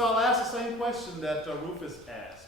So I'll ask the same question that Rufus asked.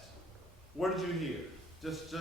What did you hear? Just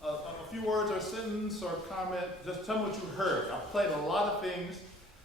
a few words or a sentence or comment. Just tell me what you heard. I played a lot of things,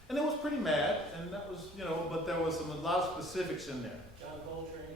And it was pretty mad, and that was, you know, but there was a lot of specifics in there. John Coltrane.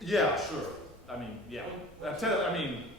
Yeah, sure. I mean, yeah.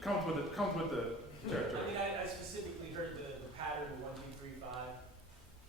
Comes with the territory. I mean, I specifically heard the pattern, the 1, 2, 3, 5.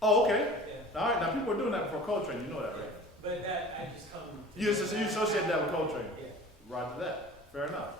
Oh, okay. Yeah. All right, now people are doing that before Coltrane, you know that, right? But that, I just come. You associate that with Coltrane? Yeah. Right to that. Fair enough.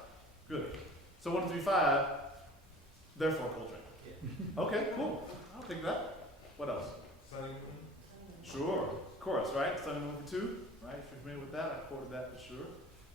Good. So 1, 2, 3, 5, therefore Coltrane. Yeah. Okay, cool. I'll take that. What else? Sunny. Sure. Of course, right? Sunny Moon for 2, right? If you're familiar with that, I quoted that for sure.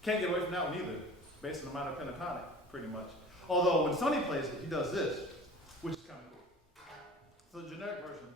Can't get away from that one either, based on the minor pentatonic, pretty much. Although when Sonny plays it, he does this, which is kind of cool. So the generic version.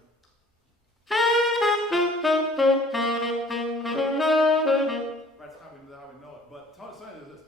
Right, that's how we know it. But Sonny does this.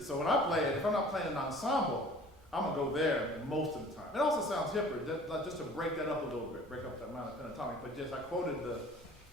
So when I play it, if I'm not playing an ensemble, I'm gonna go there most of the time. It also sounds hipper, just to break that up a little bit, break up that minor pentatonic, but just I quoted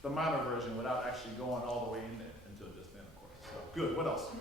the minor version without actually going all the way in there until just then, of course. So, good, what else?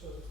So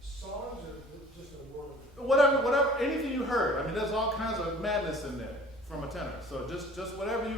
songs are just a word. Whatever, anything you heard. I mean, there's all kinds of madness in there from a tenor. So just whatever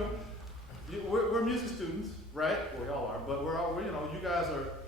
we're music students, right? Well, we all are, but you guys are.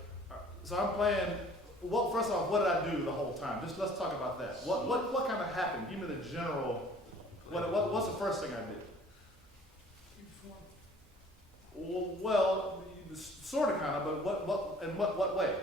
So I'm playing. Well, first off, what did I do the whole time? Just let's talk about that. What kind of happened? Give me the general. What's the first thing I did? Well, sort of, kind of, but what way?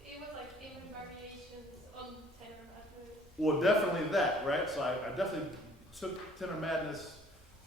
It was like even variations on tenor methods. Well, definitely that, right? So I definitely took tenor madness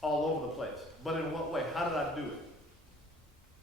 all over the place. But in what way? How did I do it?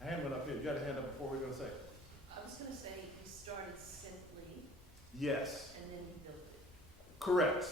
A hand went up here. You got a hand up before we were going to say. I was going to say you started simply. Yes. And then you built it. Correct.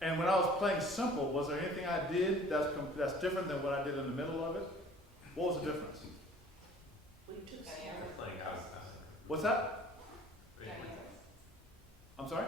And when I was playing simple, was there anything I did that's different than what I did in the middle of it? What was the difference? Well, you took Dynamics. Playing out. What's that? Dynamics. I'm sorry?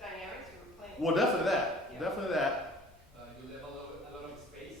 Dynamics, you were playing. Well, definitely that. Yeah. Definitely that. You live a lot of space.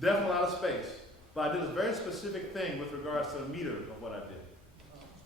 Definitely a lot of space. But I did a very specific thing with regards to the meter of what I did.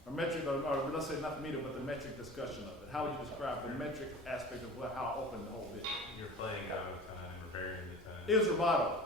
A metric, or let's say not the meter, but the metric discussion of it. How would you describe the metric aspect of how I opened the whole bit? You're playing out of the time and varying the time. It was rubato.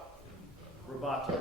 Rubato.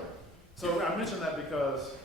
So I mentioned that because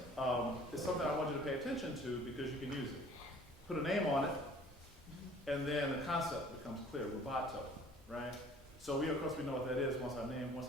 it's something I want you to pay attention to because you can use it. Put a name on it, and then the concept becomes clear. Rubato, right? So of course we know what that is once I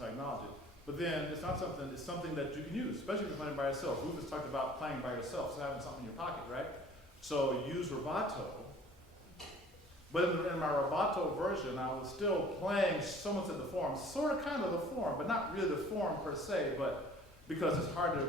acknowledge it. But then it's something that you can use, especially if you're playing by yourself. Rufus talked about playing by yourself, so having something in your pocket, right? So use rubato. But in my rubato version, I was still playing, someone said the form, sort of kind of the form, but not really the form per se, but because it's hard to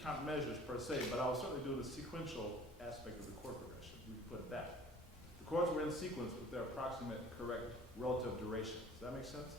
count measures per se, but I was certainly doing the sequential aspect of the chord progression, we can put it that. The chords were in sequence with their approximate correct relative duration. Does that make sense?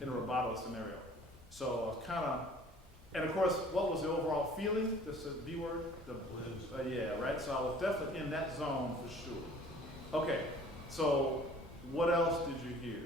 In a rubato scenario. So I was kind of, and of course, what was the overall feeling? Just a B word? The blues. Yeah, right? So I was definitely in that zone for sure. Okay, so what else did you hear?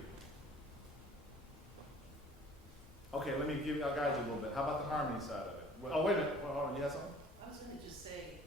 Okay, I'll guide you a little bit. How about the harmony side of it? Oh, wait a minute. Hold on, you had something? I was going to just say,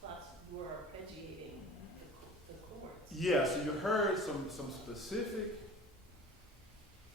plus you were arpeggiating the chords. Yeah, so you heard some specific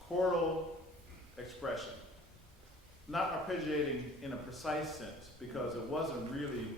chordal expression. Not arpeggiating in a precise sense, because it wasn't really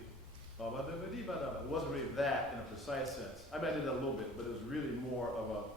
that in a precise sense. I did that a little bit, but it was really more of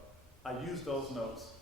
I used those notes,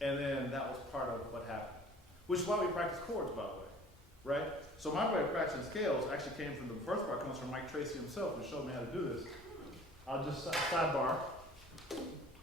and then that was part of what happened. Which is why we practice chords, by the way, right? So my way of practicing scales actually came from the first part comes from Mike Tracy himself, who showed me how to do this. I'll just sidebar.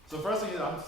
So first thing is, I'm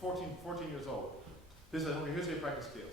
14 years old. Here's how you practice scales.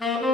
Scale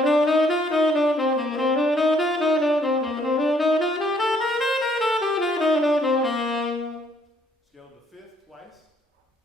the fifth twice.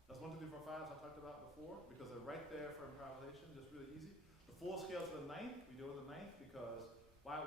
That's 1, 2, 3, 4, 5 I talked about before, because they're right there for improvisation, just really easy. The full scale to the ninth, we do it to the ninth because why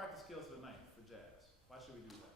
practice scales to the ninth for jazz? Why should we do that?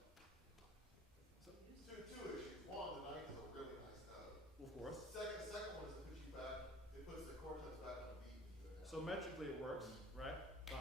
So, Two-ish. So metrically it works, right? There's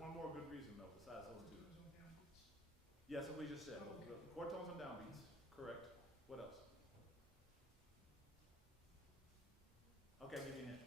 one more good reason though, besides those two. Yes, what we just said, the chord tones and downbeats, correct. What else? Okay, give me a hint.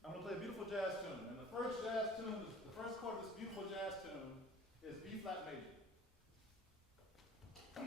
I'm gonna play a beautiful jazz tune, and the first jazz tune, the first chord of this beautiful jazz tune is B flat major. What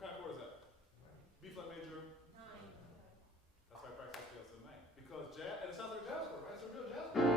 kind of chord is that? B flat major. 9. That's why I practice scales to 9. Because jazz, and it sounds like a jazz chord, right? It's a real jazz chord.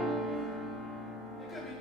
It could be.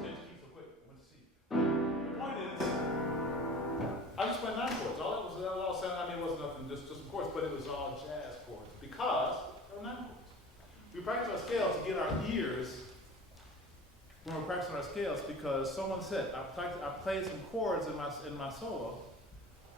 Change the key so quick. I want to see. The point is, I just played 9 chords. All it was, all sound, I mean, it wasn't nothing, just some chords, but it was all jazz chords because there were 9 chords. We practice our scales to get our ears when we're practicing our scales because someone said, I played some chords in my solo.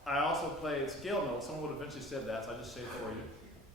I also played scale notes. Someone would eventually said that, so I just say it for you.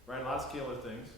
Right? A lot of scalar things.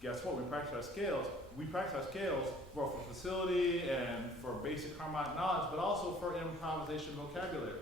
Guess what? We practice our scales. We practice our scales for facility and for basic harmonic knowledge, but also for improvisation vocabulary.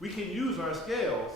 We can use our scales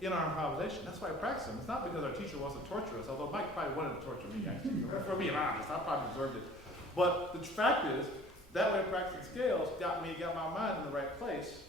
in our improvisation. That's why I practice them. It's not because our teacher wants to torture us, although Mike probably wanted to torture me, actually. For being honest, I probably deserved it. But the fact is, that way practicing scales got my mind in the right place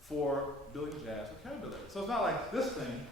for building jazz vocabulary. So it's not like this thing.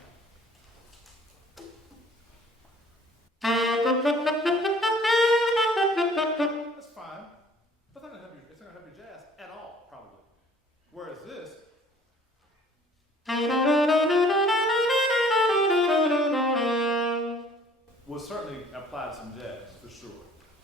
That's fine. But it's not gonna help your jazz at all, probably. Whereas this will certainly apply to some jazz, for sure,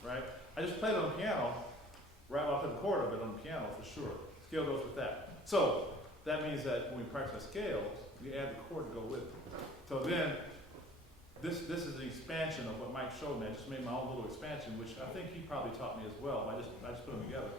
right? I just played on the piano, right? Well, I played a chord of it on the piano, for sure. Scale goes with that. So, that means that when we practice our scales, we add the chord to go with it. So then, this is an expansion of what Mike showed me. I just made my own little expansion, which I think he probably taught me as well. I just put them together.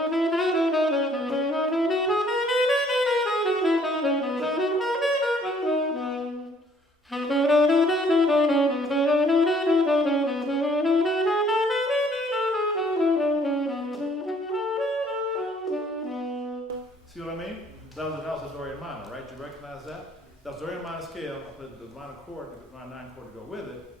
See what I mean? That was a Dorian minor, right? Do you recognize that? That was Dorian minor scale. I put the minor chord, the minor 9 chord to go with it.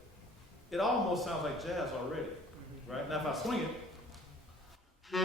It almost sounds like jazz already, right? Now if I swing it, I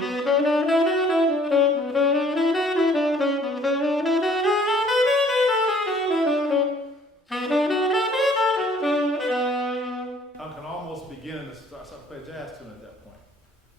can almost begin to start to play a jazz tune at that point.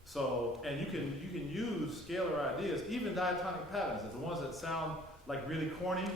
So, and you can use scalar ideas, even diatonic patterns, the ones that sound like really corny.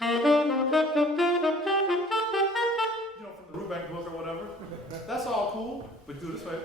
You know, from the Ruback book or whatever. That's all cool, but do it this way.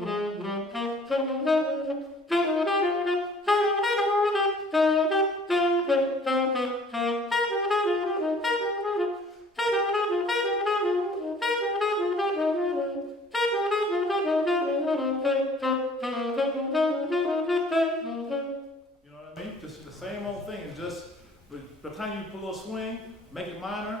By the time you put a little swing, make it minor,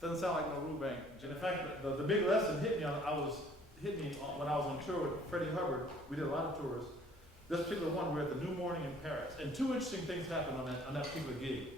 doesn't sound like no Rubank. And in fact, the big lesson hit me when I was on tour with Freddie Hubbard. We did a lot of tours. This particular one, we were at the New Morning in Paris. And 2 interesting things happened on that particular gig.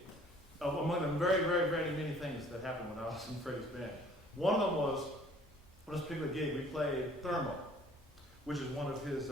Among the very, very, very many things that happened when I was in Freddie's band. One of them was, on this particular gig, we played Thermo, which is one of his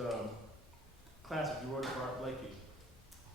classics. He wrote it for Art Blakey.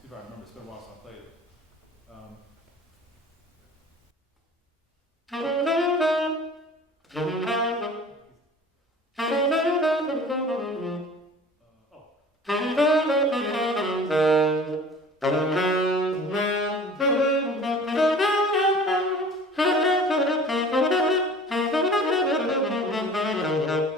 See if I remember, it's been a while since I played it.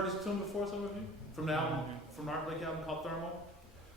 heard this tune before, some of you? From the album, from the Art Blakey album called Thermal?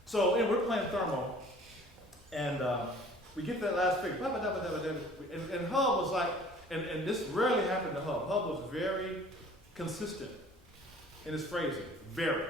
So, and we're playing Thermal, and we get that last figure, and Hub was like, and this rarely happened to Hub. Hub was very consistent in his phrasing, very.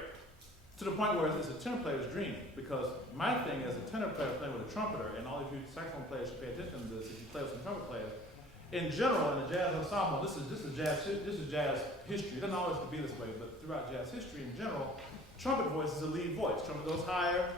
To the point where it's a tenor player's dream, because my thing as a tenor player playing with a trumpeter, and all of you saxophone players should pay attention to this if you play with some trumpet players. In general, in the jazz ensemble, this is jazz history. It doesn't always have to be this way, but throughout jazz history in general, trumpet voice is a lead voice. Trumpet goes higher,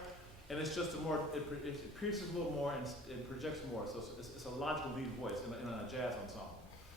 and it's just it pierces a little more and projects more. So it's a logical lead voice in a jazz ensemble.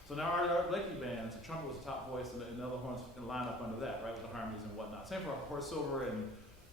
So now our Art Blakey bands, the trumpet was the top voice, and the other horns can line up under that, right, with the harmonies and whatnot. Same for Horace Silver and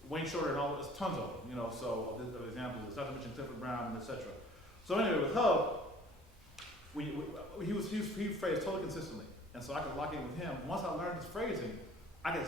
Wayne Shorter and all. There's tons of them, you know. So the examples, not to mention Clifford Brown, and etc. So anyway, with Hub, he phrased totally consistently, and so I could lock in with him. Once I learned his phrasing, I could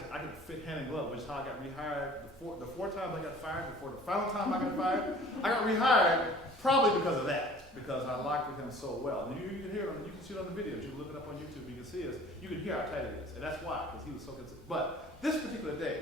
fit hand in glove, which is how I got rehired. The four times I got fired, before the final time I got fired, I got rehired probably because of that, because I locked with him so well. And you can hear it, you can see it on the videos. You can look it up on YouTube, you can see us. You can hear how tight it is, and that's why, because he was so consistent. But this particular day,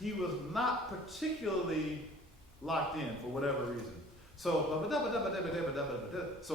he was not particularly locked in for whatever reason. So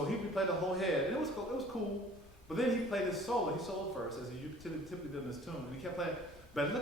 he played the whole head, and it was cool. But then he played his solo. He soloed first, as he typically did in this tune, and he kept playing, and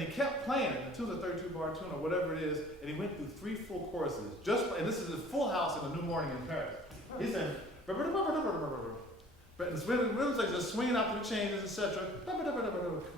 he kept playing it. The tune's a 32-bar tune or whatever it is, and he went through 3 full choruses. And this is a full house in a New Morning in Paris. He's saying, but the rhythms like just swinging out through the changes, etc. We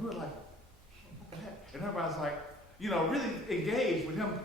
were like, what the heck? And everybody's like, you know, really engaged with him.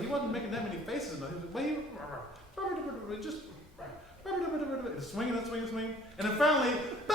He wasn't making that many faces. He was just swinging. And then finally, we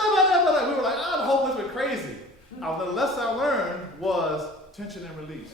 were like, oh, the whole place went crazy. The lesson I learned was tension and release.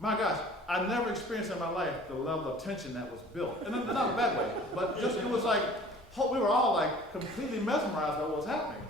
My gosh, I never experienced in my life the level of tension that was built. And not in a bad way, but just it was like, we were all like completely mesmerized by what was happening.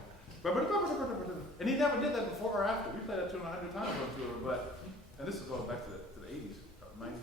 And he never did that before or after. We played that tune 100 times on tour, but, and this is going back to the 80s, 90s, and 80s.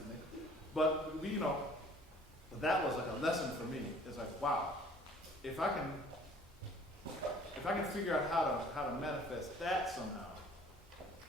But that was like a lesson for me. It's like, wow, if I can figure out how to manifest that somehow,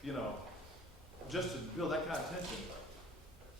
you know, just to build that kind of tension,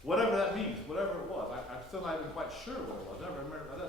whatever that means, whatever it was, I'm still not even quite sure what it was. I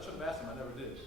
should have asked him. I never did.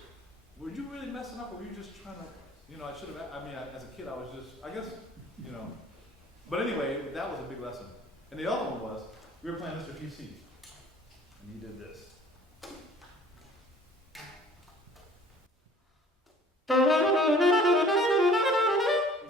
Were you really messing up, or were you just trying to? You know, as a kid, I was just, I guess, you know. But anyway, that was a big lesson. And the other one was, we were playing Mr. PC, and he did this. He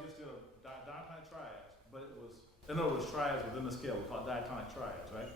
just did a diatonic triad, but it was, in other words, triads within the scale. We call it diatonic triads, right?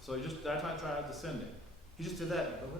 So he just, diatonic triad descending. He just did that. I was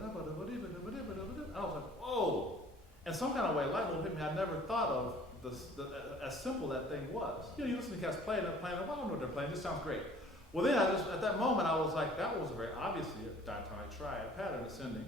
like, whoa. In some kind of way, light bulb hit me. I never thought of as simple that thing was. You know, you listen to cats playing, well, I don't know what they're playing. It just sounds great. Well, then at that moment, I was like, that was very obviously a diatonic triad pattern ascending.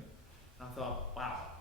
And I thought, wow.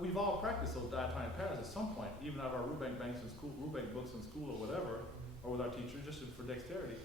We've all practiced those diatonic patterns at some point, even out of our Rubank banks in school, Rubank books in school or whatever, or with our teachers, just for dexterity.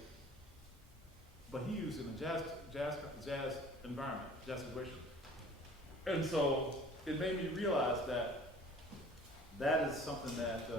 But he used it in a jazz environment, jazz situation. And so it made me realize that is something that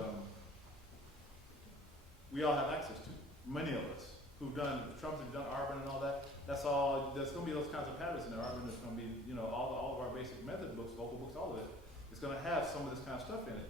we all have access to. Many of us who've done trumpet, who've done Arvin and all that. That's all. There's going to be those kinds of patterns in there. Arvin is going to be, you know, all of our basic method books, vocal books, all of it. It's going to have some of this kind of stuff in it.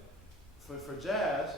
For jazz,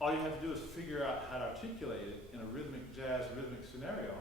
all you have to do is figure out how to articulate it in a rhythmic scenario,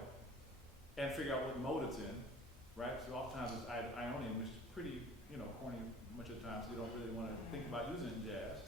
and figure out what mode it's in, right? So oftentimes it's Ionian, which is pretty, you know, corny much of the time, so you don't really want to think about using it in jazz.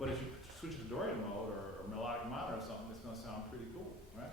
But if you switch to Dorian mode or melodic minor or something, it's going to sound pretty cool, right?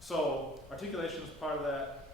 So articulation is part of that,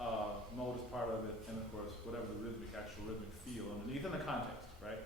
mode is part of it, and of course, whatever the actual rhythmic feel underneath in the context, right?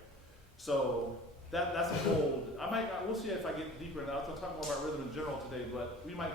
So that's a whole, we'll see if I get deeper into that. I'll talk more about rhythm in general today, but we might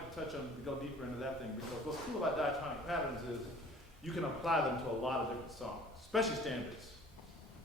go deeper into that thing, because what's cool about diatonic patterns is you can apply them to a lot of different songs, especially standards.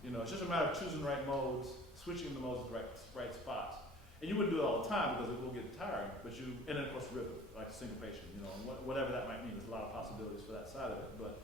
You know, it's just a matter of choosing the right modes, switching the modes to the right spots. And you wouldn't do it all the time because it will get tiring, but and then of course rhythm, like syncopation, you know, and whatever that might mean. There's a lot of possibilities for that side of it, but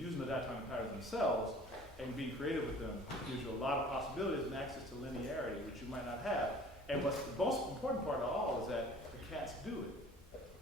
using the diatonic patterns themselves and being creative with them gives you a lot of possibilities and access to linearity, which you might not have. And what's the most important part of all is that the cats do it.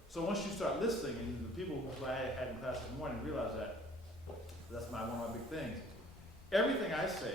So once you start listening, and the people who I had in class this morning realize that, that's one of my big things. Everything I say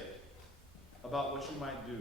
about what you might do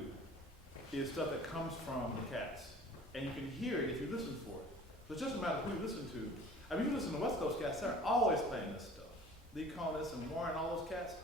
is stuff that comes from the cats. And you can hear it if you listen for it. So it's just a matter of who you listen to. I mean, you listen to West Coast cats, they're always playing this stuff. Lee Conus and Warren, all those cats,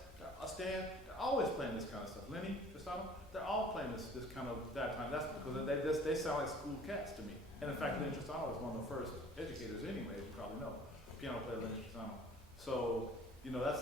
Stan, they're always playing this kind of stuff. Lenny, Castano, they're all playing this kind of that time. That's because they sound like school cats to me. And in fact, Lenny Castano is one of the first educators anyway, you probably know. Piano player Lenny Castano. So, you know, that's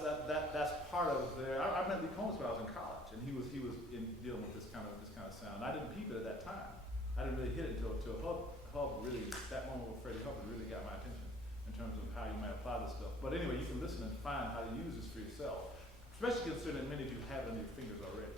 part of their. I met Lee Conus when I was in college, and he was dealing with this kind of sound. I didn't peep it at that time. I didn't really hit it until Hub really, that moment with Freddie Hubbard really got my attention in terms of how you might apply this stuff. But anyway, you can listen and find how to use this for yourself, especially considering that many of you have it on your fingers already.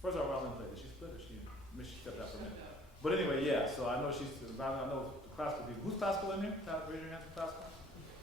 Where's our violin player? Did she split or she stepped out for a minute? But anyway, yeah, so I know I know the classical people. Who's classical in here? Raise your hands for classical.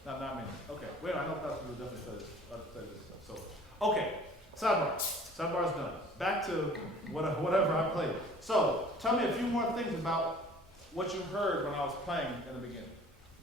Not me. Okay, wait, I know classical people definitely study this stuff. So, okay, sidebar. Sidebar's done. Back to whatever I played. So, tell me a few more things about what you heard when I was playing in the beginning.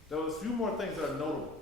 There was a few more things that are notable.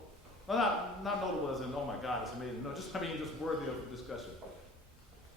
Well, not notable as in, oh my God, it's amazing. No, just worthy of discussion.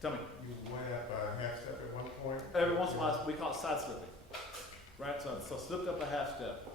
Tell me. You went up a half step at one point? Every once in a while, we call it side slipping. Right? So slipped up a half step.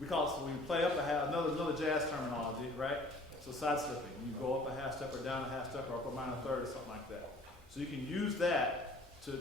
We call it, so when you play up a half, another jazz terminology, right? So side slipping. You go up a half step or down a half step or up a minor third or something like that. So you can use that to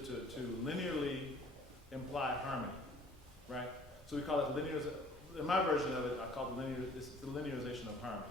linearly imply harmony, right? So we call it in my version of it, I call it it's the linearization of harmony.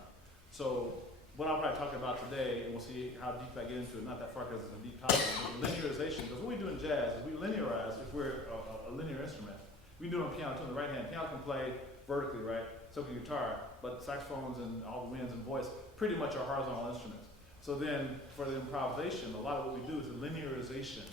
So what I'll probably talk about today, and we'll see how deep I get into it, not that far because it's a deep topic, but linearization, because what we do in jazz is we linearize, if we're a linear instrument, we do it on piano too, on the right hand. Piano can play vertically, right? So can guitar, but saxophones and all the winds and voice pretty much are horizontal instruments. So then for the improvisation, a lot of what we do is the linearization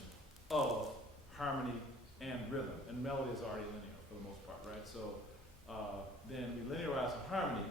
of harmony and rhythm, and melody is already linear for the most part, right? So then we linearize the harmony,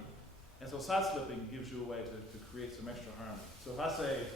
and so side slipping gives you a way to create some extra harmony. So if I say,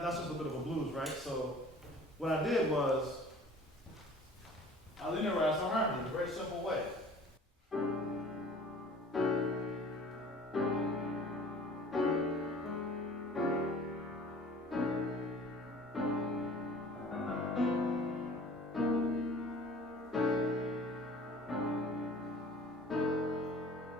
that's just a bit of a blues, right? So what I did was I linearized the harmony in a very simple way.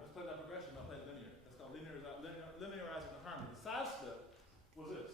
Let's play that progression. I'll play it linear. That's called linearizing the harmony. The side step was this.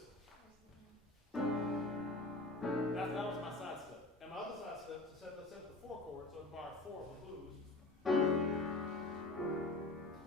That was my side step. And my other side step to set the 4 chord, so in bar 4 for blues.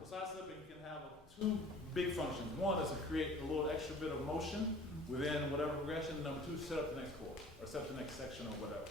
So side stepping can have 2 big functions. One is to create a little extra bit of motion within whatever progression. Number 2, set up the next chord, or set up the next section or whatever,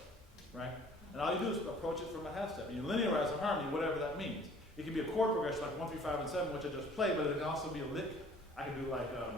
right? And all you do is approach it from a half step. And you linearize the harmony, whatever that means. It can be a chord progression like 1, 3, 5, and 7, which I just played, but it can also be a lick. I can do like, I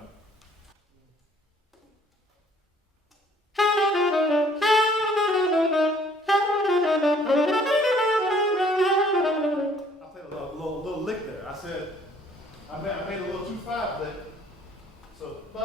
played a little lick there. I said, I made a little 2-5 lick. So, so I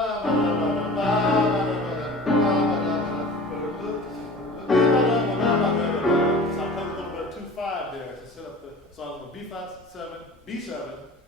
played a little bit of 2-5 there to set up the, so I was B flat 7, B7,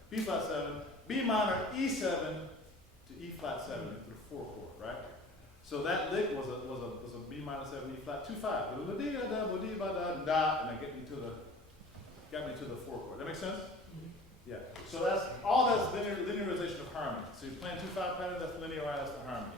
B flat 7, B minor, E7 to E flat 7 to the 4 chord, right? So that lick was a B minor 7, E flat 2-5, and that got me to the 4 chord. That make sense? Yeah. So that's linearization of harmony. So you're playing 2-5 pattern, that's linearized to harmony,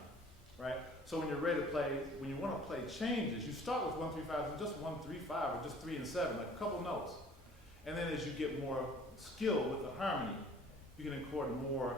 right? So when you're ready to play, when you want to play changes, you start with 1, 3, 5, and just 1, 3, 5, or just 3 and 7, like a couple notes. And then as you get more skill with the harmony, you can include more,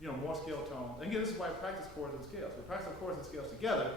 more scale tones. And again, this is why we practice chords and scales. We practice chords and scales together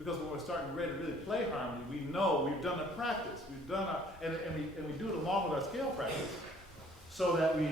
because when we're starting ready to really play harmony, we know we've done the practice. We've done our, and we do it along with our scale practice so that we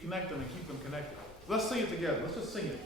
connect them and keep them connected. Let's sing it together. Let's just sing it.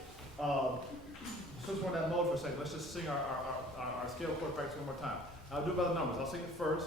Since we're in that mode for a second, let's just sing our scale chord practice one more time. I'll do it by the numbers. I'll sing it first,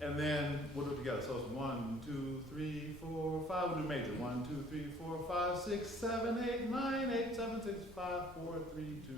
and then we'll do it together. So it's 1, 2, 3, 4, 5. We'll do major. 1, 2, 3, 4, 5, 6, 7, 8, 9, 8, 7, 6, 5, 4, 3, 2,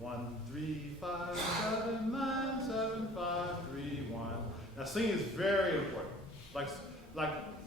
1, 3, 5, 7, 9, 7, 5, 3, 1. Now singing is very important.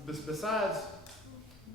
Besides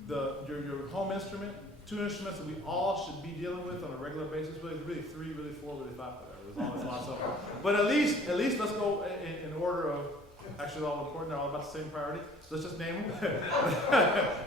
your home instrument, 2 instruments that we all should be dealing with on a regular basis, really 3, really 4, really 5, whatever. There's always lots of them. But at least let's go in order of, actually all important, they're all about the same priority. Let's just name them.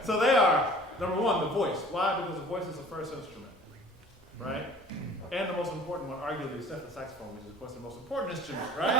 So they are, number 1, the voice. Why? Because the voice is the first instrument, right? And the most important one, arguably, except the saxophone, which is of course the most important instrument, right?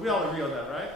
We all agree on that, right?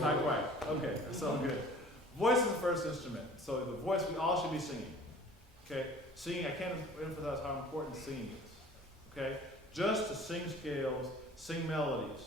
Not quite. Okay, that's all good. Voice is the first instrument. So the voice, we all should be singing. Okay? Singing, I can't emphasize how important singing is. Okay? Just to sing scales, sing melodies.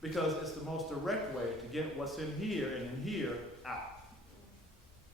Because it's the most direct way to get what's in here and in here out.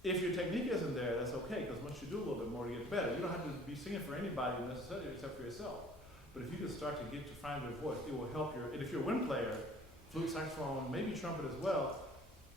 If your technique isn't there, that's okay, because once you do a little bit more, you get better. You don't have to be singing for anybody necessarily except for yourself. But if you can start to get to find your voice, it will help and if you're a wind player, flute, saxophone, maybe trumpet as well,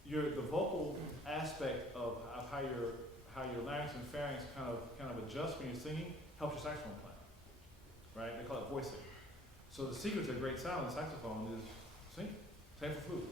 the vocal aspect of how your larynx and pharynx kind of adjust when you're singing helps your saxophone playing, right? They call it voicing. So the secret to a great sound in saxophone is singing. Same for flute.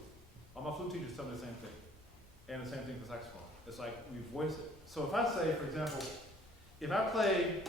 All my flute teachers tell me the same thing, and the same thing for saxophone. It's like we voice it. So if I say, for example, if I play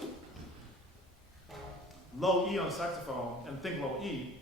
low E on the saxophone and think low E,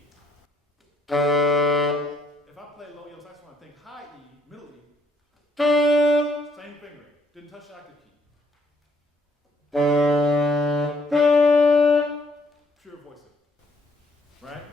if I play low E on the saxophone and think high E, middle E, same fingering, didn't touch the octave key. Pure voicing, right?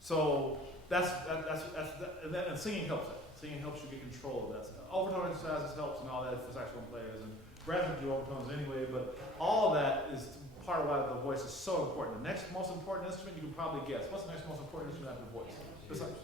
So and singing helps that. Singing helps you get control of that. Overtone exercises helps and all that for saxophone players, and brass will do overtones anyway, but all of that is part of why the voice is so important. The next most important instrument you can probably guess. What's the next most important instrument after the voice?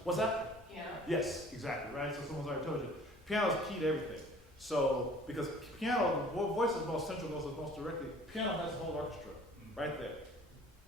What's that? Piano. Yes, exactly, right? So someone's already told you. Piano's key to everything. So, because piano, the voice is most central, goes most directly. Piano has the whole orchestra right there.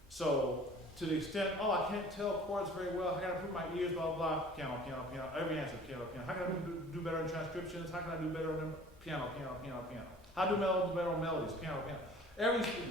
So, to the extent, I can't tell chords very well, I gotta put my ears, blah, blah, piano, piano, piano. Every answer, piano, piano. How can I do better in transcriptions? How can I do better on them? Piano, piano, piano, piano. How do do better on melodies? Piano, piano.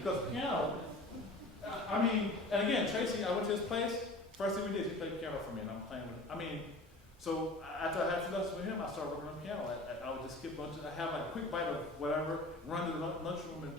Because piano, and again, Tracy, I went to his place, first thing we did, he played piano for me, and I'm playing with him. So after I had 2 lessons with him, I started working on piano. I would just skip bunches, I have like a quick bite of whatever, run to the lunchroom and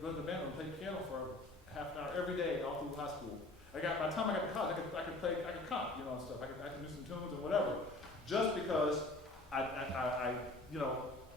go to the band and play piano for half an hour every day all through high school. By the time I got to college, I could comp, and stuff. I could do some tunes and whatever. Just because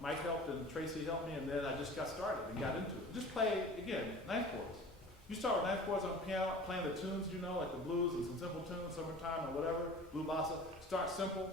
Mike helped and Tracy helped me, and then I just got started and got into it. Just play, again, 9th chords. You start with 9th chords on piano, playing the tunes, like the blues and some simple tunes, Summertime or whatever, Blue Bossa. Start simple.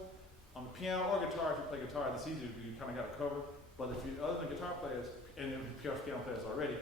On the piano or guitar, if you play guitar, that's easier because you kind of got it covered. But if you, other than guitar players, and piano players already,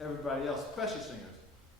everybody else, especially singers,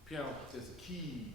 piano is the key.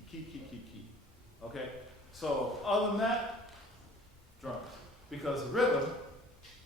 Okay? So, other than that, drums. Because rhythm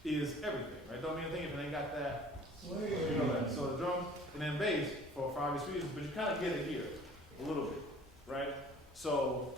is everything, right? Don't mean anything if it ain't got that. You know that. So the drums, and then bass, for obvious reasons, but you kind of get it here, a little bit, right? So,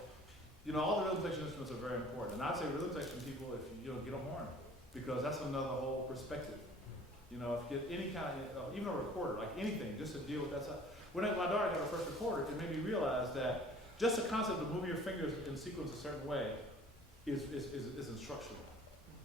all the rhythm section instruments are very important. And I'd say rhythm section people, if you get a horn, because that's another whole perspective. If you get any kind of, even a recorder, like anything, just to deal with that stuff. When my daughter got her first recorder, it made me realize that just the concept of moving your fingers in sequence a certain way is instructional.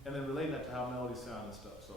And then relating that to how melodies sound and stuff. So,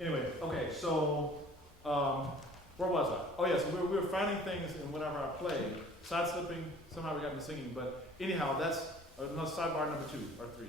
anyway, okay, so, where was I? Oh yeah, so we were finding things in whenever I played, side slipping, somehow we got me singing, but anyhow, that's another sidebar number 2, or 3,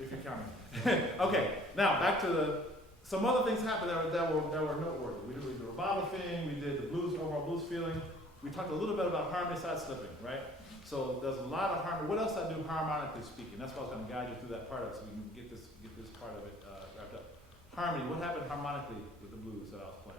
if you're counting. Okay, now back to some other things happened that were noteworthy. We did the revival thing, we did the blues, overall blues feeling. We talked a little bit about harmony side slipping, right? So there's a lot of harmony. What else I do harmonically speaking? That's why I was going to guide you through that part of it so we can get this part of it wrapped up. Harmony, what happened harmonically with the blues that I was playing?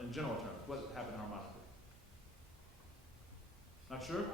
In general terms, what happened harmonically? Not sure?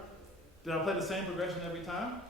Did I play the same progression every time?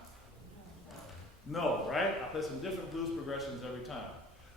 No, right? I play some different blues progressions every time.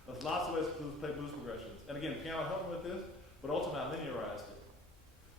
There's lots of ways to play blues progressions. And again, piano helped me with this, but ultimately I linearized it.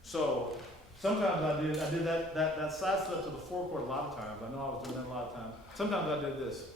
So sometimes I did that side slip to the 4 chord a lot of times. I know I was doing that a lot of times. Sometimes I did this.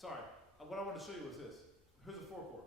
Sorry, what I want to show you is this. Here's a 4 chord.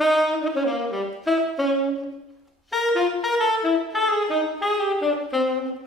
I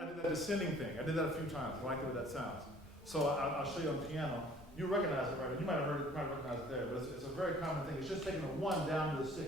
did that descending thing. I did that a few times. I like the way that sounds. So I'll show you on piano. You recognize it, right? You might have heard it, might recognize it there, but it's a very common thing. It's just taking a 1 down to the 6,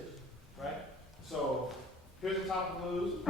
right? So here's the top of the blues.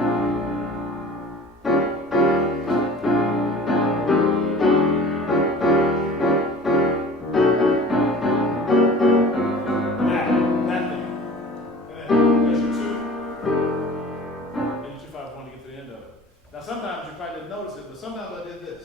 Sometimes you probably didn't notice it, but sometimes I did this.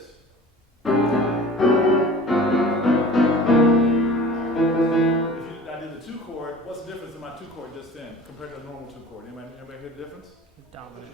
I did the 2 chord. What's the difference in my 2 chord just then compared to a normal 2 chord? Anybody hear the difference? Dominant.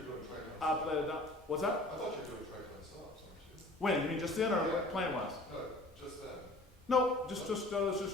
I played it down. What's that? I thought you were doing trifling stops, aren't you? When? You mean just then or playing wise? No, just then. No, just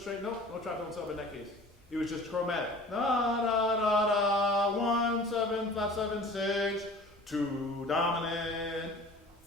straight. No trifling stop in that case. It was just chromatic. Da da da da. 1 7 5 7 6. 2 dominant,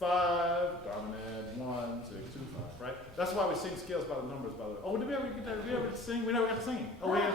5 dominant, 1 6 2 5. Right? That's why we sing scales by the numbers. By the way. Oh, did we ever get that? Did we ever sing? We never got to sing. Oh, yeah.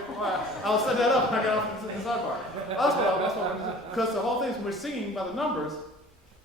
I'll set that up when I get off the sidebar. That's what because the whole thing is when we're singing by the numbers.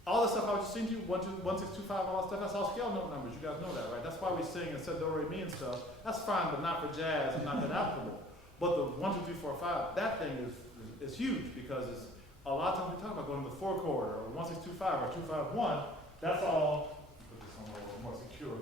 All the stuff I was just singing to you, 1 2 1 6 2 5, all that stuff. That's all scale note numbers. You guys know that, right? That's why we sing and said do re mi and stuff. That's fine, but not for jazz and not that applicable. But the 1 2 3 4 5, that thing is huge because it's. A lot of times we talk about going to the 4 chord or 1 6 2 5 or 2 5 1. That's all. Put this on a little more secure.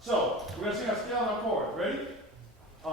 So we're gonna sing our scale and our chord. Ready? 1.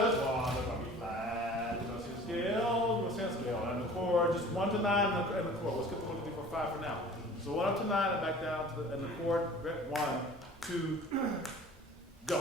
That's 1. That's gonna be flat. We're gonna sing scale. We're gonna sing scale and the chord. Just 1 to 9 and the chord. Let's get the 1 2 3 4 5 for now. So 1 up to 9 and back down to the chord. 1 2 go.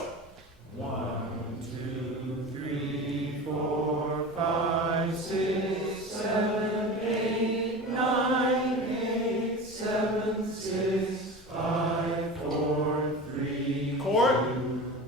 1 2 3 4 5 6 7 8 9 8 7 6 5 4 3 chord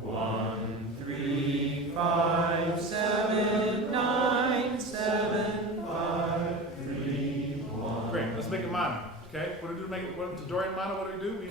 1 3 5 7 9 7 5 3 1. Great. Let's make it minor. Okay. What do we do to make it? What to Dorian minor? What do we do?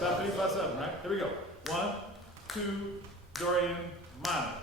5 3 5 7. Right. Here we go. 1 2 Dorian minor.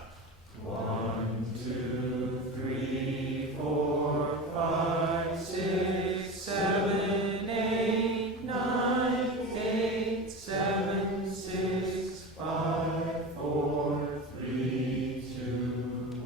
1 2 3 4 5 6 7 8 9 8 7 6 5 4 3 2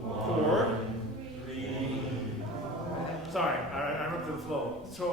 1. 3. Sorry, I remember the flow. So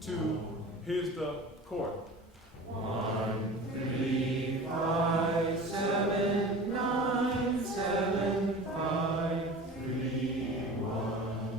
2. Here's the chord. 1 3 5 7 9 7 5 3 1.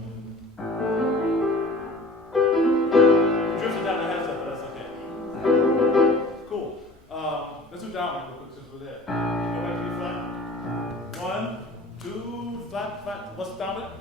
We drifted down the heads up, but that's okay. Cool. Let's do down real quick since we're there. Go back to the flat. 1 2 flat flat. What's dominant?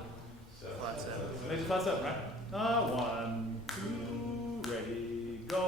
Flat 7. Major flat 7, right? 1 2 ready go.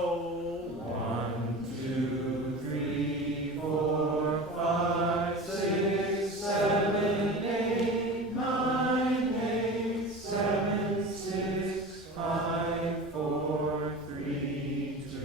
1 2 3 4 5 6 7 8 9 8 7 6 5 4 3 2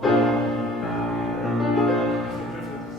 1.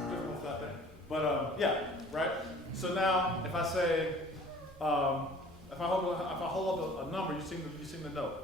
Difficult flat thing. But yeah, right? So now if I say if I hold up a number, you sing the note.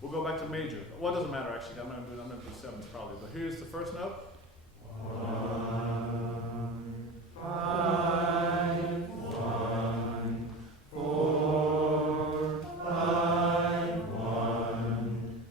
We'll go back to major. Well, it doesn't matter actually. I'm gonna do sevenths probably. But here's the first note. 1, 5, 1, 4, 5, 1,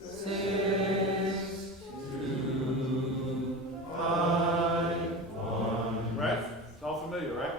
6, 2, 5, 1. Right? It's all familiar, right?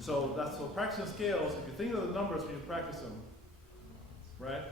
So practicing scales. If you think of the numbers when you practice them, right?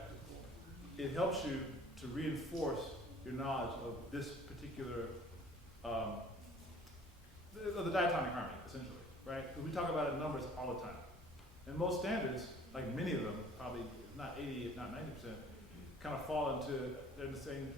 It helps you to reinforce your knowledge of this particular, the diatonic harmony, essentially, right? We talk about it in numbers all the time. And most standards, like many of them, probably not 80, if not 90%, kind of fall into they're in the same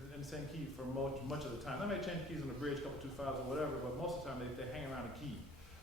key for much of the time. They may change keys on the bridge, couple 2/5s or whatever, but most of the time they hang around a key.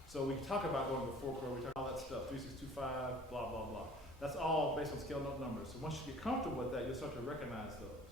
So we talk about going to the 4 chord, we talk about all that stuff, 3, 6, 2, 5, blah, blah, blah. That's all based on scale note numbers. So once you get comfortable with that, you'll start to recognize those.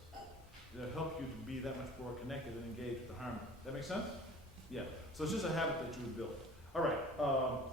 It'll help you to be that much more connected and engaged with the harmony. That make sense? Yeah. So it's just a habit that you would build. All right.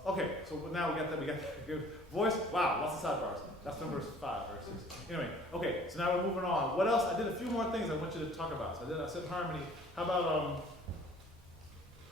Okay. So now we got that. We got good voice. Wow. Lots of sidebars. That's number 5 or 6. Anyway. Okay. So now we're moving on. What else? I did a few more things I want you to talk about. So I said harmony. How about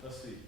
let's see.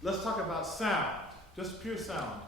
Let's talk about sound. Just pure sound.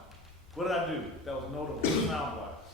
What did I do that was notable sound-wise?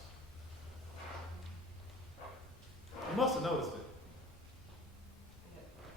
You must have noticed it.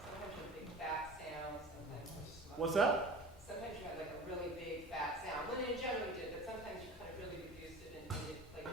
Sometimes you have big fat sounds, sometimes you just. What's that? Sometimes you have like a really big fat sound, when in general you did, but sometimes you kind of really reduced it and made it like,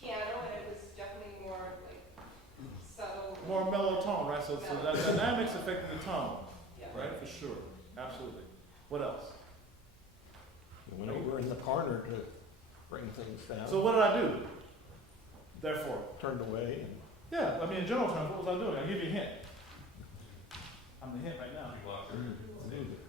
piano, and it was definitely more like subtle. More mellow tone, right? So that dynamics affecting the tone, Yeah. right? For sure. Absolutely. What else? When we were in the corner to bring things down. So what did I do? Therefore. Turned away and. Yeah, I mean, in general terms, what was I doing? I'll give you a hint. I'm the hint right now.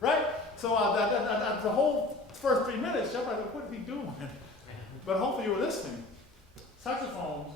Right? So the whole first 3 minutes, you're like, what is he doing? But hopefully you were listening. Saxophones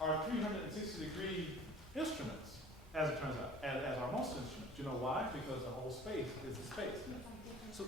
are 360-degree instruments, as it turns out, as are most instruments. You know why? Because the whole space is the space. So,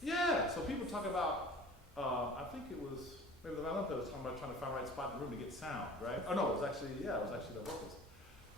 yeah, so people talk about, I think it was, maybe the violin player was talking about trying to find the right spot in the room to get sound, right? Oh no, it was actually the vocals.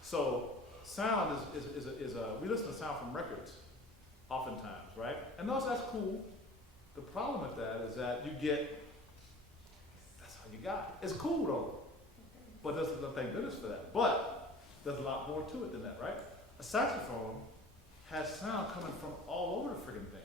So sound is a we listen to sound from records, oftentimes, right? And also that's cool. The problem with that is that you get, that's all you got. It's cool though, but thank goodness for that. But there's a lot more to it than that, right? A saxophone has sound coming from all over the friggin' thing.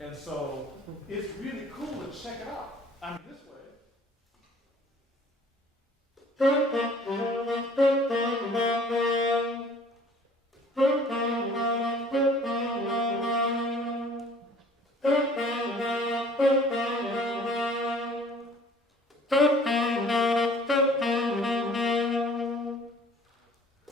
And so it's really cool to check it out. I mean, this way.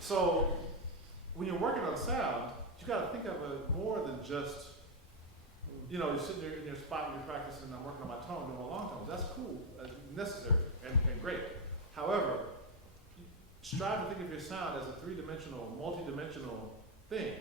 So when you're working on sound, you got to think of it more than just, you're sitting there in your spot and you're practicing, I'm working on my tone, doing a long tone. That's cool, necessary, and great. However, strive to think of your sound as a three-dimensional, multi-dimensional thing,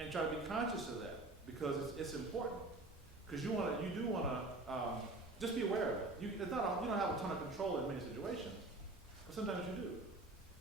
and try to be conscious of that because it's important. Because you do want to just be aware of it. You don't have a ton of control in many situations, but sometimes you do.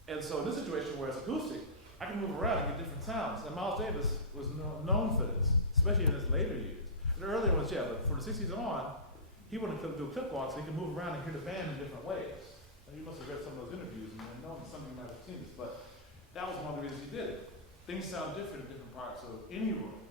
And so in this situation where it's acoustic, I can move around and get different sounds. And Miles Davis was known for this, especially in his later years. The earlier ones, yeah, but for the 60s on, he wanted to do a clip walk so he could move around and hear the band in different ways. And you must have read some of those interviews and known some of you might have seen this, but that was one of the reasons he did it. Things sound different in different parts of any room.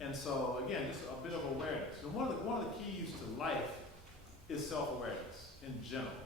And so again, just a bit of awareness. So one of the keys to life is self-awareness in general.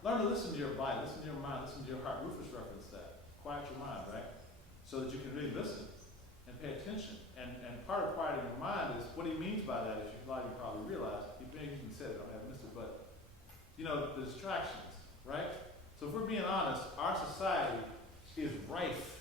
Learn to listen to your body, listen to your mind, listen to your heart. Rufus referenced that. Quiet your mind, right? So that you can really listen and pay attention. And part of quieting your mind is what he means by that, as a lot of you probably realize. He even said it, I haven't missed it, but the distractions, right? So if we're being honest, our society is rife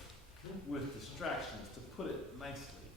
with distractions, to put it nicely.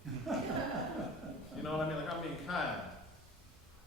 You know what I mean? Like I'm being kind.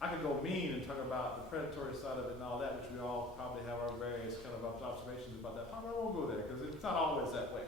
I could go mean and talk about the predatory side of it and all that, which we all probably have our various kind of observations about that. Probably won't go there because it's not always that way.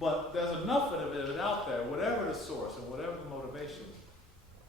But there's enough of it out there, whatever the source and whatever the motivation,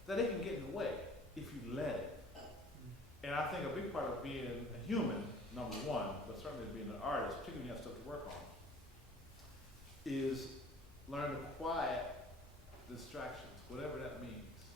that it can get in the way if you let it. And I think a big part of being a human, number one, but certainly being an artist, particularly when you have stuff to work on, is learn to quiet distractions, whatever that means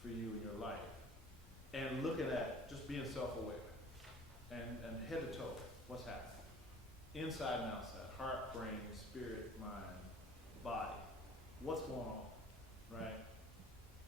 for you in your life. And looking at just being self-aware and head to toe, what's happening. Inside and outside, heart, brain, spirit, mind, body. What's going on, right?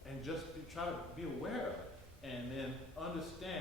And just try to be aware of it. And then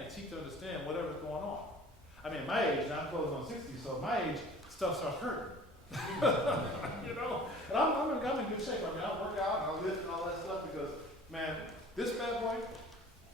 seek to understand whatever's going on. I mean, my age, now I'm close on 60, so my age, stuff starts hurting. You know? And I'm in good shape. I mean, I work out and I lift and all that stuff because, man, this bad boy,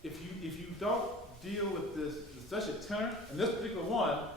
if you don't deal with this, especially tenor, and this particular one,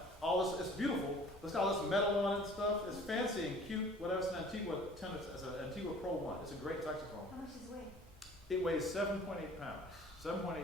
it's beautiful. It's got all this metal on it and stuff. It's fancy and cute. Whatever. It's an Antigua tenor. It's an Antigua Pro 1. It's a great saxophone. How much does it weigh? It weighs 7.8 pounds, 7.84.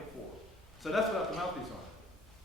So that's without the mouthpiece on it.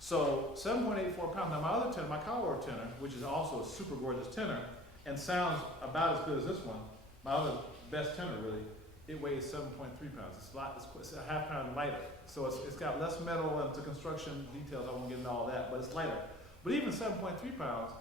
So 7.84 pounds. Now my other tenor, my cowboy tenor, which is also a super gorgeous tenor, and sounds about as good as this one, my other best tenor really, it weighs 7.3 pounds. It's a half pound lighter. So it's got less metal into construction details. I won't get into all that, but it's lighter. But even 7.3 pounds,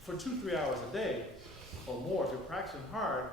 for 2-3 hours a day or more, if you're practicing hard,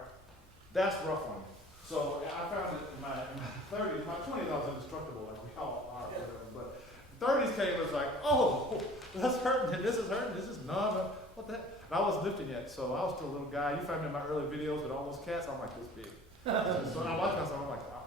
that's rough on me. So I found it in my 30s, my 20s I was indestructible, like we all are, but 30s came, it was like, oh, that's hurting, this is hurting, this is numb, what the heck? And I wasn't lifting yet, so I was still a little guy. You find me in my early videos with all those cats, I'm like this big. So I watch myself, I'm like, wow,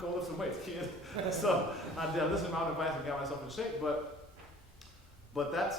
go lift some weights, kid. So I did listen to my own advice and got myself in shape, but that's,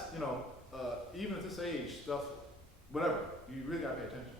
even at this age, stuff, whatever, you really gotta pay attention.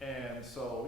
And so,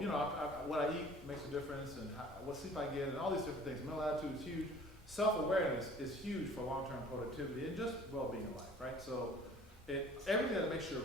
what I eat makes a difference, and what sleep I get, and all these different things. Mental attitude is huge. Self-awareness is huge for long-term productivity and just well-being in life, right? So, everything that makes your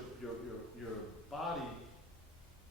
body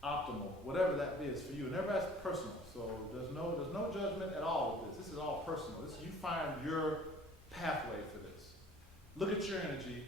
optimal, whatever that is for you, and everybody's personal. So there's no judgment at all with this. This is all personal. You find your pathway for this. Look at your energy,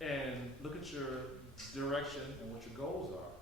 and look at your direction and what your goals are.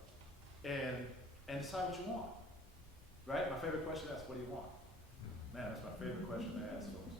And decide what you want, right? My favorite question to ask, what do you want? Man, that's my favorite question to ask folks.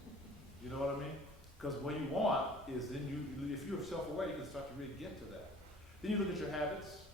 You know what I mean? Because what you want is then if you're self-aware, you can start to really get to that. Then you look at your habits,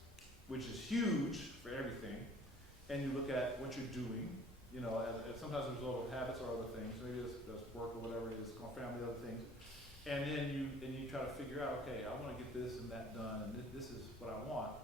which is huge for everything, and you look at what you're doing, as sometimes a result of habits or other things, maybe it's work or whatever it is, family, other things. And then you try to figure out, okay, I want to get this and that done, and this is what I want.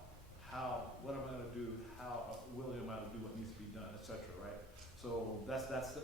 What am I going to do? How willing am I to do what needs to be done, etc. Right? So that's a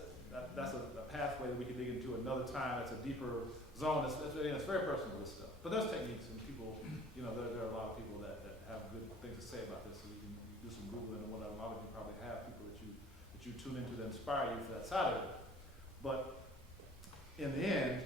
pathway that we can dig into another time. That's a deeper zone. It's very personal, this stuff. But there's techniques, and people, there are a lot of people that have good things to say about this. So you can do some Googling, and what a lot of you probably have people that you tune into that inspire you for that side of it. But in the end,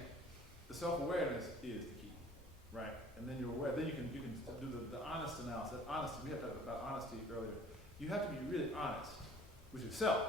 the self-awareness is the key, right? And then you're aware. Then you can do the honest analysis. Honesty. We have talked about honesty earlier. You have to be really honest with yourself.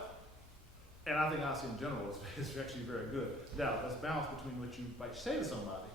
And I think honesty in general is actually very good. Now, let's balance between what you might say to somebody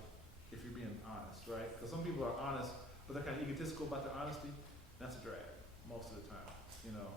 if you're being honest, right? Because some people are honest, but they're kind of egotistical about their honesty. That's a drag most of the time.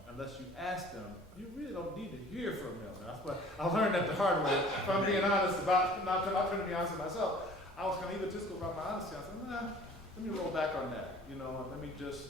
Unless you ask them, you really don't need to hear from them. That's what I learned that the hard way. If I'm being honest about not trying to be honest with myself, I was kind of egotistical about my honesty. I said, let me roll back on that. Let me just.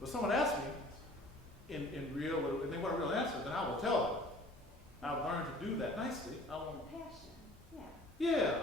But someone asked me in real, and they want a real answer, then I will tell them. I've learned to do that nicely. Passion. Yeah,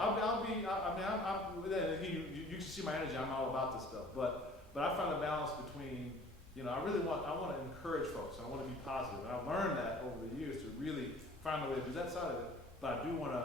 you can see my energy. I'm all about this stuff. But I find a balance between, I want to encourage folks. I want to be positive. And I've learned that over the years to really find a way to do that side of it. But I do want to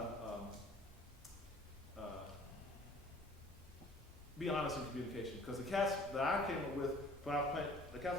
be honest in communication. Because the cats that I came up with when I played, the cats,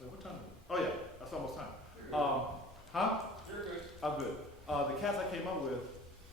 wait, what time is it? Oh yeah, that's almost time. Huh? You're good. I'm good. The cats I came up with,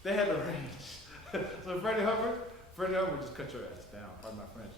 they had the range. So Freddie Hubbard just cut your ass down, pardon my French.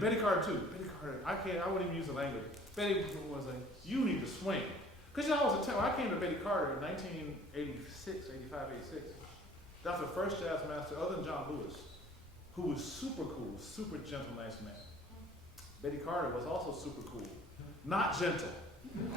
Betty Carter too. Betty Carter, I wouldn't even use the language. Betty was like, you need to swing. Because I was when I came to Betty Carter in 1986, 85, 86, that's the first jazz master other than John Lewis, who was super cool, super gentle, nice man. Betty Carter was also super cool. Not gentle.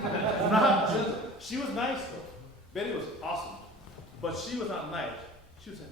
Not gentle. She was nice though. Betty was awesome. But she was not nice. She was saying,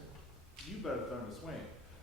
you better learn to swing.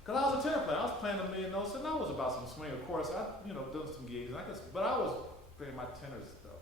Because I was a tenor player. I was playing a million notes and I was about some swing. Of course, I done some gigs. But I was playing my tenor stuff.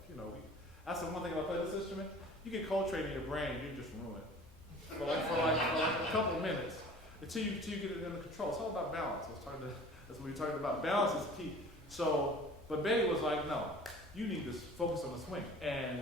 That's the one thing about playing this instrument. You get Coltrane in your brain, you just ruin it. For a couple of minutes. Until you get it under control. It's all about balance. That's what we talking about. Balance is key. So, but Betty was like, no, you need to focus on the swing. And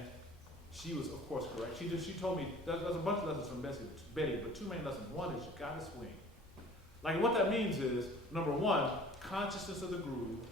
she was, of course, correct. She told me, there's a bunch of lessons from Betty, but two main lessons. One is you gotta swing. Like what that means is, number one, consciousness of the groove,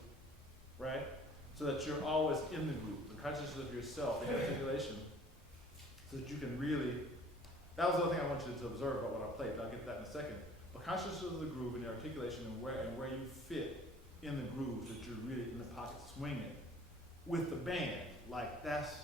right? So that you're always in the groove. The consciousness of yourself and articulation. So that you can really, that was the other thing I want you to observe about what I played. I'll get to that in a second. But consciousness of the groove and the articulation and where you fit in the groove, that you're really in the pocket swinging with the band. Like that's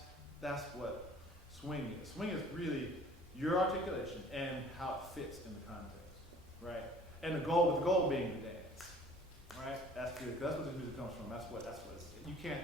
what swing is. Swing is really your articulation and how it fits in the context, right? And the goal being to dance, right? That's good. That's what this music comes from. That's what you can't.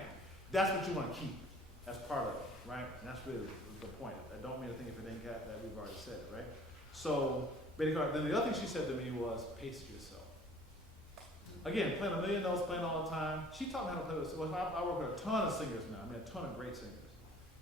That's what you want to keep as part of it, right? And that's really the point. I don't mean to think if it ain't got that, we've already said it, right? So Betty Carter. Then the other thing she said to me was, pace yourself. Again, playing a million notes, playing all the time. She taught me how to play with. Well, I work with a ton of singers now. I mean, a ton of great singers.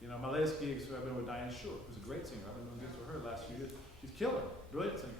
My latest gigs, I've been with Diane Shore, who's a great singer. I've been doing gigs with her the last few years. She's killer, brilliant singer.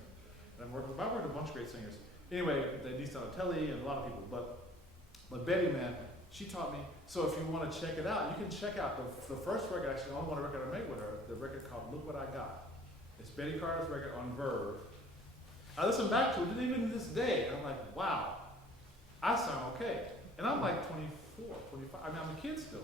And I've worked with a bunch of great singers. Anyway, Denise Donatelli and a lot of people. But Betty, man, she taught me. So if you want to check it out, you can check out the first record, actually, the only record I made with her, the record called Look What I Got. It's Betty Carter's record on Verve. I listened back to it, and even to this day, I'm like, wow, I sound okay. And I'm like 24, 25. I mean, I'm a kid still.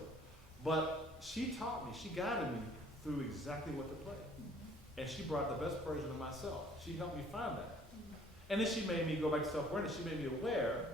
But she taught me, she guided me through exactly what to play. And she brought the best version of myself. She helped me find that. And then she made me go back to self-awareness. She made me aware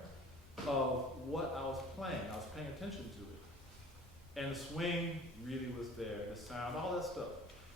of what I was playing. I was paying attention to it. And the swing really was there, the sound, all that stuff.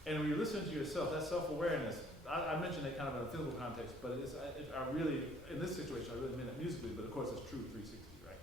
And when you listen to yourself, that self-awareness, I mentioned it kind of in a physical context, but I really, in this situation, I really mean it musically, but of course it's true 360, right?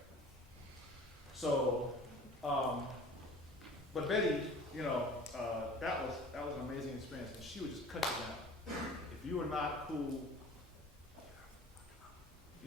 So, but Betty, that was an amazing experience, and she would just cut you down. If you were not cool,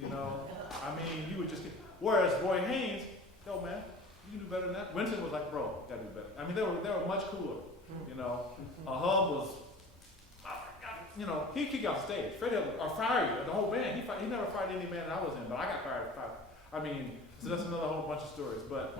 I mean, you would just get, whereas Roy Haynes, yo man, you can do better than that. Winston was like, bro, gotta do better. I mean, they were much cooler, Hub was, he'd kick you off stage. Freddie or fire you, the whole band. He never fired any man that I was in, but I got fired. I mean, so that's another whole bunch of stories. But,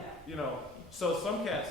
so some cats,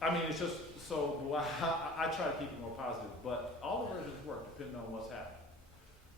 I mean, it's just, so I try to keep it more positive, but all the versions work depending on what's happening.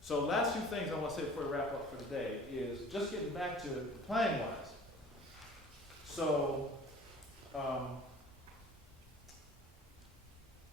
So last few things I want to say before we wrap up for today is just getting back to playing wise. So,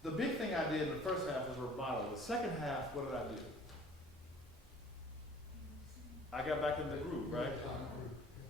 the big thing I did in the first half was rubato. The second half, what did I do? I got back in the groove, right?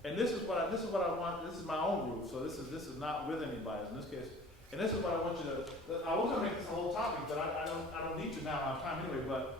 And this is what I want. This is my own groove. So this is not with anybody in this case. And this is what I want you to. I was going to make this a whole topic, but I don't need to now. I have time anyway. But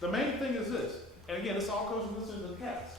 the main thing is this. And again, this all comes from listening to the cats.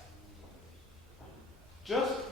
Just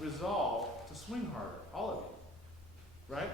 resolve to swing harder, all of you, right?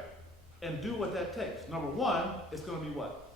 And do what that takes. Number one, it's going to be what?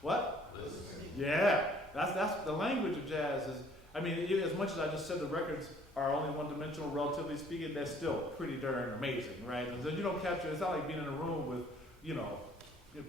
What? Yeah, that's the language of jazz. Is, I mean, as much as I just said the records are only one-dimensional, relatively speaking, they're still pretty darn amazing, right? And then you don't capture. It's not like being in a room with,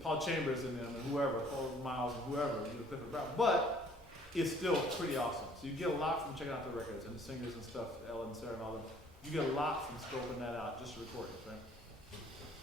Paul Chambers and them, and whoever, Paul Miles and whoever, Clifford Brown. But it's still pretty awesome. So you get a lot from checking out the records and the singers and stuff, Ella and Sarah and all them. You get a lot from scoping that out, just recordings, right?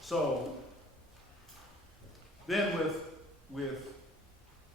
So then with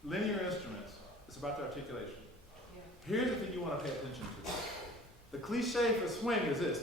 linear instruments, it's about the articulation. Yeah. Here's the thing you want to pay attention to. The cliche for swing is this.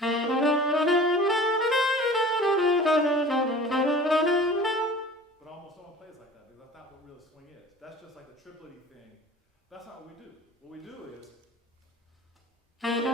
But almost no one plays like that because that's not what real swing is. That's just like the triplety thing. That's not what we do. What we do is, and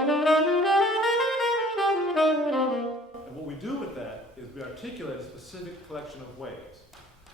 articulate a specific collection of ways.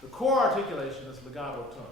The core articulation is legato tone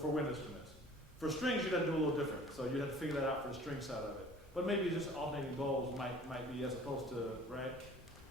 for wind instruments. For strings, you got to do a little different. So you have to figure that out for the string side of it. But maybe just alternating bows might be as opposed to, right?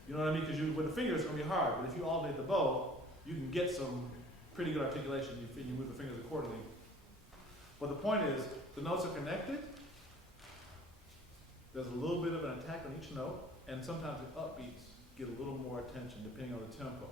You know what I mean? Because with the fingers, it's going to be hard. But if you alternate the bow, you can get some pretty good articulation. You move the fingers accordingly. But the point is, the notes are connected. There's a little bit of an attack on each note. And sometimes the upbeats get a little more attention depending on the tempo.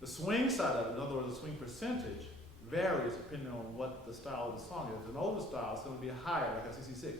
The swing side of it, in other words, the swing percentage, varies depending on what the style of the song is. An older style is going to be higher, like a 66.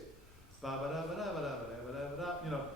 You know,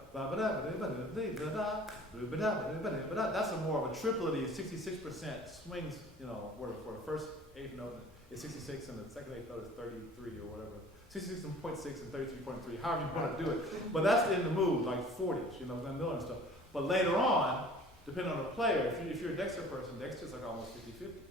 that's a more of a triplety, 66% swings, you know, where for the first eighth note is 66 and the second eighth note is 33 or whatever. 66.6 and 33.3, however you want to do it. But that's in the mood, like 40s, you know, Glenn Miller and stuff. But later on, depending on the player, if you're a Dexter person, Dexter's like almost 50-50.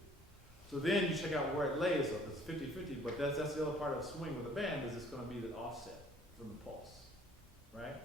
So then you check out where it lays up. It's 50-50, but that's the other part of swing with the band is it's going to be the offset from the pulse, right?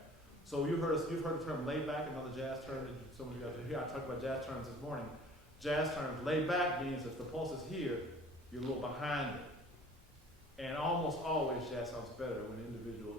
So you've heard the term laid back, another jazz term. Some of you guys are here. I talked about jazz terms this morning. Jazz terms, laid back means if the pulse is here, you're a little behind it. And almost always jazz sounds better when the individual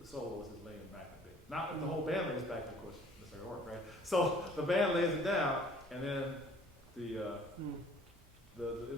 the soloist is laying back a bit. Not if the whole band lays back, of course, that's not gonna work, right? So the band lays it down, and then the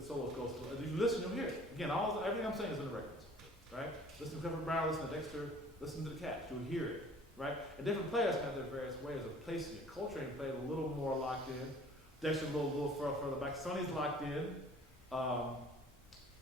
soloist goes through. If you listen, you'll hear it. Again, everything I'm saying is in the records, right? Listen to Clifford Brown, listen to Dexter, listen to the Cats, you'll hear it, right? And different players have their various ways of placing it. Coltrane played a little more locked in. Dexter a little further back. Sonny's locked in.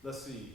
Let's see.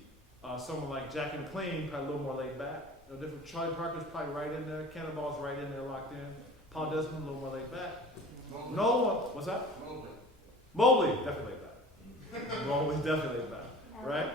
Someone like Jackie McLean, probably a little more laid back. You know, different. Charlie Parker's probably right in there. Cannonball's right in there, locked in. Paul Desmond, a little more laid back. Mobley. No one, what's that? Mobley. Mobley, definitely laid back. Mobley's definitely laid back, right?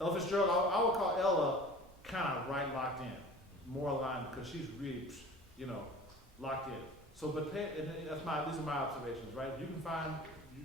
Ella Fitzgerald, I would call Ella kind of right locked in, more aligned because she's really, you know, locked in. So, but these are my observations, right? You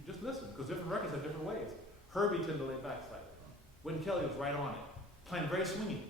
just listen because different records have different ways. Herbie tended to lay back slightly. Wynton Kelly was right on it, playing very swingy.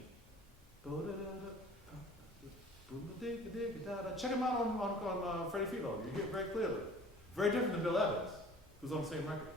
Check him out on Freddie Filo. You hear it very clearly. Very different than Bill Evans, who's on the same record.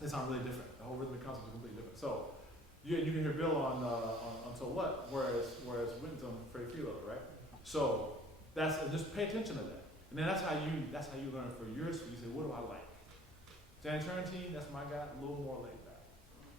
They sound really different. The whole rhythmic concept is completely different. So you can hear Bill on So What, whereas Wynton's on Freddie Filo, right? So just pay attention to that. And then that's how you learn for yours. You say, what do I like? Dan Turrentine, that's my guy, a little more laid back,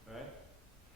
right?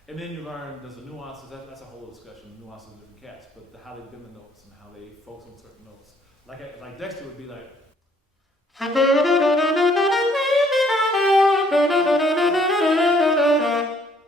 And then you learn there's the nuances. That's a whole discussion, the nuances of different cats, but how they bend the notes and how they focus on certain notes. Like Dexter would be like.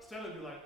Stanley would be like.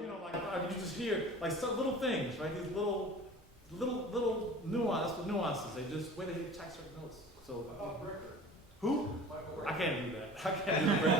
You know, like you just hear like some little things, right? These little nuances. They just way they attack certain notes. So. Who? I can't do that. I can't do the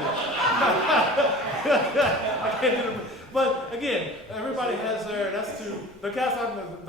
I can't do the But again, everybody has their. That's two. The cats.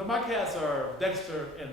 My cats are Dexter and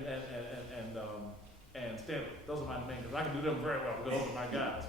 Stanley. Those are my main. Because I can do them very well. Because those are my guys.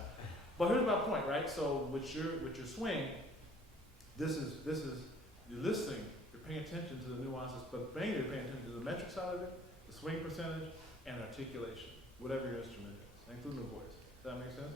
But here's my point, right? So with your swing, this is you're listening. You're paying attention to the nuances, but mainly you're paying attention to the metric side of it, the swing percentage, and articulation, whatever your instrument is, including the voice. Does that make sense?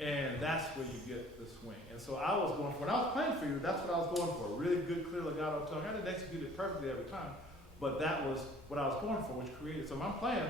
And that's where you get the swing. And so I was going for, when I was playing for you, that's what I was going for. Really good, clear legato tone. I didn't execute it perfectly every time, but that was what I was going for, which created. So when I'm playing.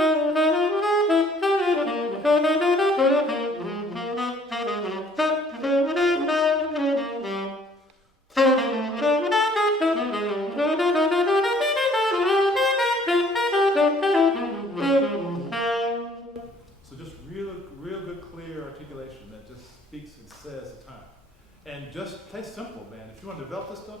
And just play simple, man. If you want to develop this stuff.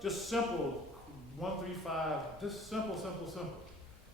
Just simple, 1, 3, 5, just simple.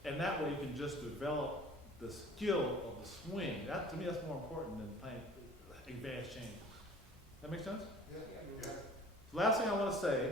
And that way you can just develop the skill of the swing. That, to me, that's more important than playing advanced changes. That make sense? Yeah. Last thing I want to say,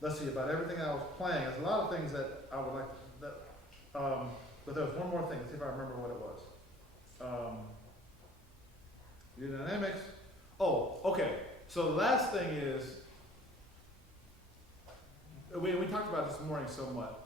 let's see, about everything I was playing, there's a lot of things that I would like, but there was one more thing, see if I remember what it was. Unit dynamics, oh, okay, so the last thing is, we talked about this morning somewhat.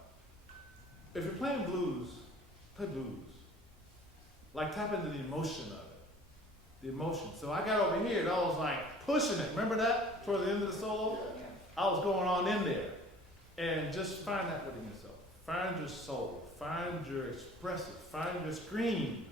If you're playing blues, play blues. Like tap into the emotion of it. The emotion. So I got over here and I was like pushing it. Remember that? Toward the end of the solo? I was going on in there. And just find that within yourself. Find your soul. Find your expressive. Find your scream.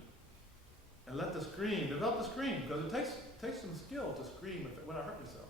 And let the scream, develop the scream. Because it takes some skill to scream without hurting yourself.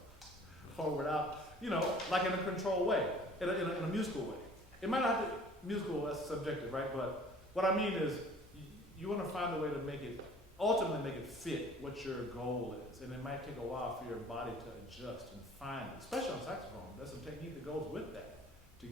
Or without, like in a controlled way. In a musical way. It might not be musical, that's subjective, right? But what I mean is, you want to find a way to ultimately make it fit what your goal is. And it might take a while for your body to adjust and find it, especially on saxophone. There's some technique that goes with that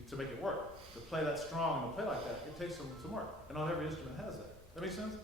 to make it work. To play that strong and to play like that, it takes some work. And not every instrument has that. That make sense?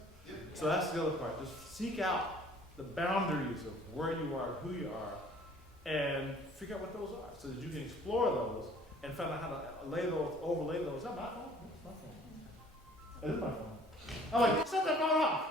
So that's the other part. Just seek out the boundaries of where you are, who you are, and figure out what those are so that you can explore those and find out how to overlay those. Is that my phone? It's my phone. It is my phone. I'm like, shut that phone off.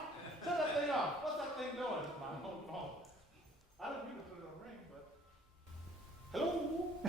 Shut that thing off. What's that thing doing? It's my own phone. I didn't mean to put it on ring, but. Hello?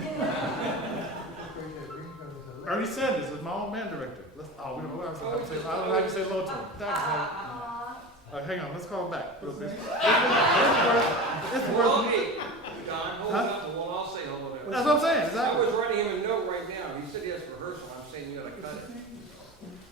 Ernie Sanders is my own band director. We don't have to say, I don't have to say hello to him. Hang on, let's call him back. It's worth it. Don, hold Huh? up, well, I'll say hello to him. That's what I'm saying, I exactly. was writing him a note right now. He said he has rehearsal. I'm saying you gotta cut it.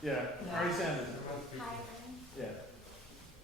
Yeah, Ernie Sanders. Hi, Ernie. Yeah.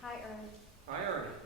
Hi, Ernie. Hi, Ernie.